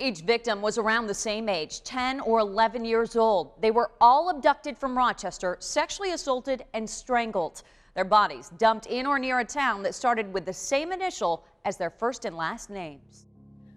Each victim was around the same age, 10 or 11 years old. They were all abducted from Rochester, sexually assaulted and strangled. Their bodies dumped in or near a town that started with the same initial as their first and last names.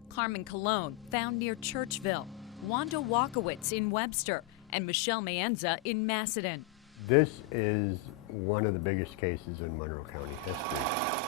Carmen Cologne found near Churchville, Wanda Walkowitz in Webster, and Michelle Maenza in Macedon. This is one of the biggest cases in Monroe County history.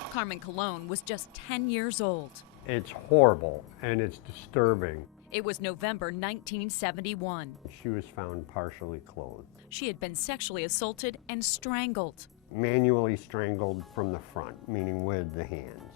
Carmen Cologne was just 10 years old. It's horrible and it's disturbing. It was November 1971. She was found partially clothed. She had been sexually assaulted and strangled. Manually strangled from the front, meaning with the hands.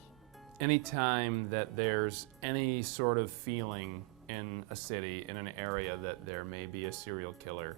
Anytime that there's any sort of feeling in a city, in an area that there may be a serial killer,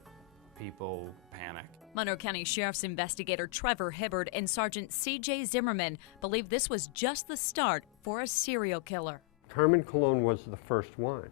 people panic. Monroe County Sheriff's investigator Trevor Hibbard and Sergeant C.J. Zimmerman believe this was just the start for a serial killer. Carmen Cologne was the first one.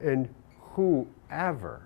And whoever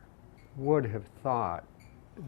would have thought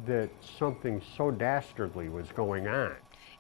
that something so dastardly was going on?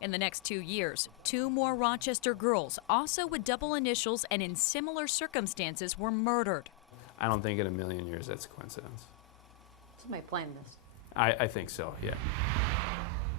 In the next 2 years, 2 more Rochester girls, also with double initials and in similar circumstances, were murdered. I don't think in a million years that's a coincidence. Somebody planned this. I think so, yeah.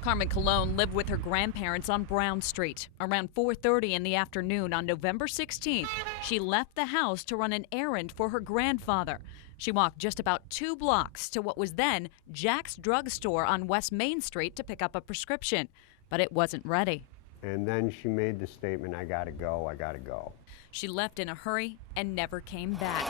Carmen Cologne lived with her grandparents on Brown Street. Around 4:30 in the afternoon on November 16th, she left the house to run an errand for her grandfather. She walked just about 2 blocks to what was then Jack's Drug Store on West Main Street to pick up a prescription, but it wasn't ready. And then she made the statement, I gotta go, I gotta go. She left in a hurry and never came back.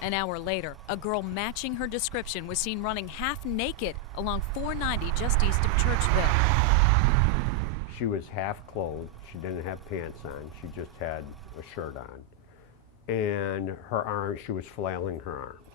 An hour later, a girl matching her description was seen running half naked along 490 just east of Churchville. She was half clothed. She didn't have pants on. She just had a shirt on. And her arms, she was flailing her arms.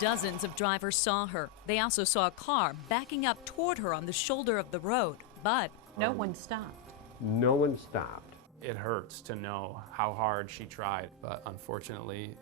Dozens of drivers saw her. They also saw a car backing up toward her on the shoulder of the road, but no one stopped. No one stopped. It hurts to know how hard she tried, but unfortunately,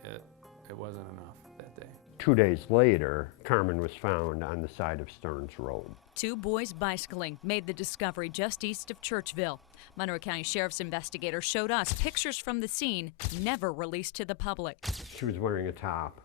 it wasn't enough that day. 2 days later, Carmen was found on the side of Stearns Road. 2 boys bicycling made the discovery just east of Churchville. Monroe County Sheriff's investigator showed us pictures from the scene never released to the public. She was wearing a top,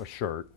a shirt,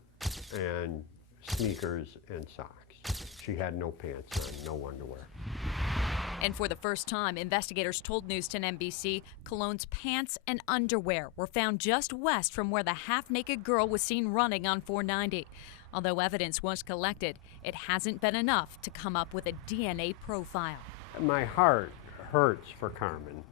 and sneakers and socks. She had no pants on, no underwear. And for the first time, investigators told News 10 NBC Cologne's pants and underwear were found just west from where the half-naked girl was seen running on 490. Although evidence was collected, it hasn't been enough to come up with a DNA profile. My heart hurts for Carmen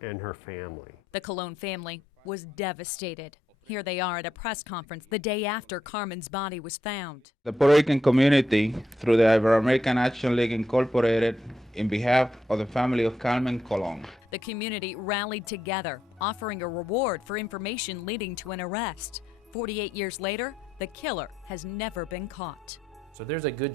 and her family. The Cologne family was devastated. Here they are at a press conference the day after Carmen's body was found. The Puerto Rican community, through the Ibero-American Action League Incorporated, in behalf of the family of Carmen Cologne. The community rallied together, offering a reward for information leading to an arrest. 48 years later, the killer has never been caught. So there's a good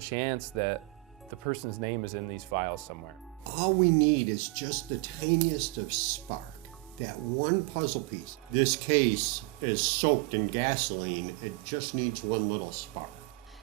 chance that the person's name is in these files somewhere. All we need is just the tiniest of spark, that one puzzle piece. This case is soaked in gasoline. It just needs one little spark.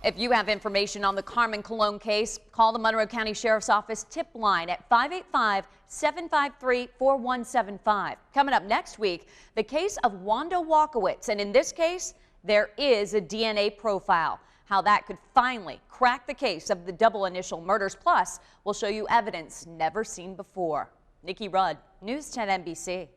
If you have information on the Carmen Cologne case, call the Monroe County Sheriff's Office tip line at 585-753-4175. Coming up next week, the case of Wanda Walkowitz, and in this case, there is a DNA profile. How that could finally crack the case of the double initial murders. Plus, we'll show you evidence never seen before. Nikki Rudd, News 10 NBC.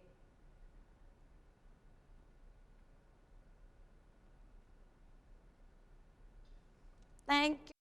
Thank you.